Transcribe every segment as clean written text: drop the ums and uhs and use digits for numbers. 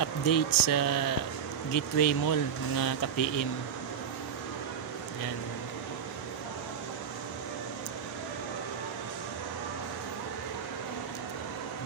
update sa Gateway Mall mga ka-PM. Yan.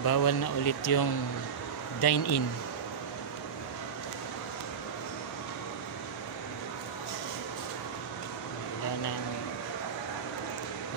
Bawal na ulit yung dine-in.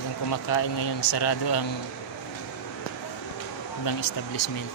Walang kumakain ngayon, sarado ang ibang establishment.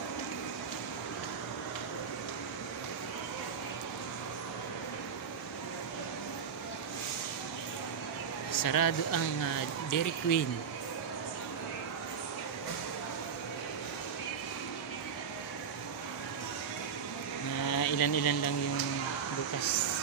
Sarado ang Dairy Queen. Ilan-ilan lang yung bukas.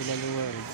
Bilal World.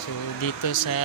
So dito sa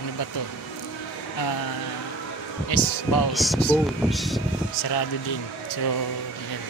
ano ba to? S-Bows. Sarado din. So yan.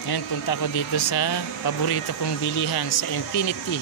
Ngayon punta ko dito sa paborito kong bilihan sa Infinity.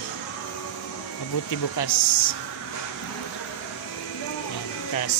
Mabuti bukas. Yan, bukas.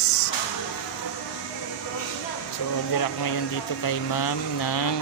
So order ako ngayon dito kay ma'am ng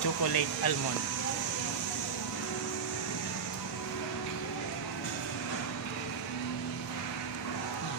chocolate almond.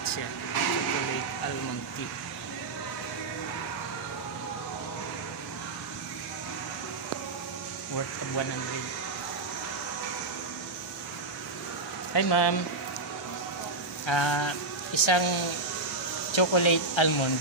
Siya, chocolate almond tea. Worth of 100. Hi ma'am. Isang chocolate almond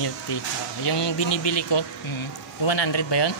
milk tea. Yung binibili ko, 100 ba yun?